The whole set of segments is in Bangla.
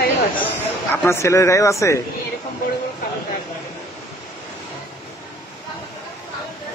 গায়েও আছে। আপনার ছেলের গায়েও আছে? এরকম বড় বড় কালো দাগ।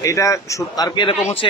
এটা তার কি এরকম হচ্ছে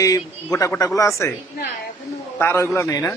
এই গোটা গোটা গুলো আছে? না এখনো তার ওইগুলো নেই না?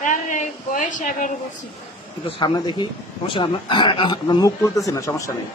তার বয়স 11 বছর। একটু সামনে দেখি, সমস্যা আপনার আপনার মুখ তুলতেছি না, সমস্যা নেই,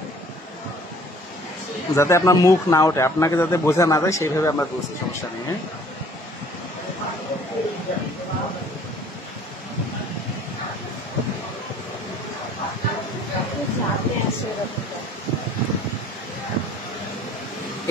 যাতে আপনার মুখ না ওঠে, আপনাকে যাতে বোঝা না যায় সেইভাবে আমরা তুলছি, সমস্যা নেই। হ্যাঁ,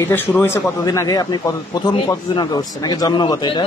এটা শুরু হয়েছে কতদিন আগে? আপনি প্রথম কতদিন আগে উঠছে নাকি জন্মগত? এটা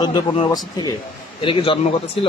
14-15 বছর থেকে। এটা কি জন্মগত ছিল?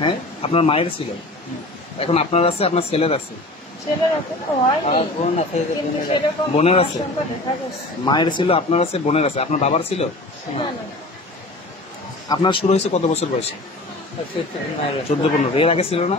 হ্যাঁ, আপনার মায়ের ছিল, এখন আপনার আছে, আপনার ছেলের আছে, বোনের আছে। মায়ের ছিল, আপনার আছে, বোনের আছে, আপনার বাবার ছিল। আপনার শুরু হয়েছে কত বছর বয়সে? 14-15। এর আগে ছিল না?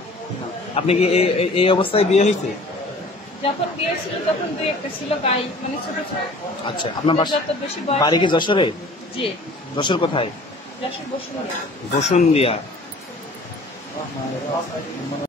আপনি কি এই অবস্থায় বিয়ে হয়েছে? যখন বিয়ে ছিল তখন দুই একটা ছিল গাই, মানে ছোট ছোট। আচ্ছা, আপনার বাড়ি কি যশোরে? জি। যশোর কোথায়? যশোর বসুন্ধিয়া। বসুন্ধিয়া।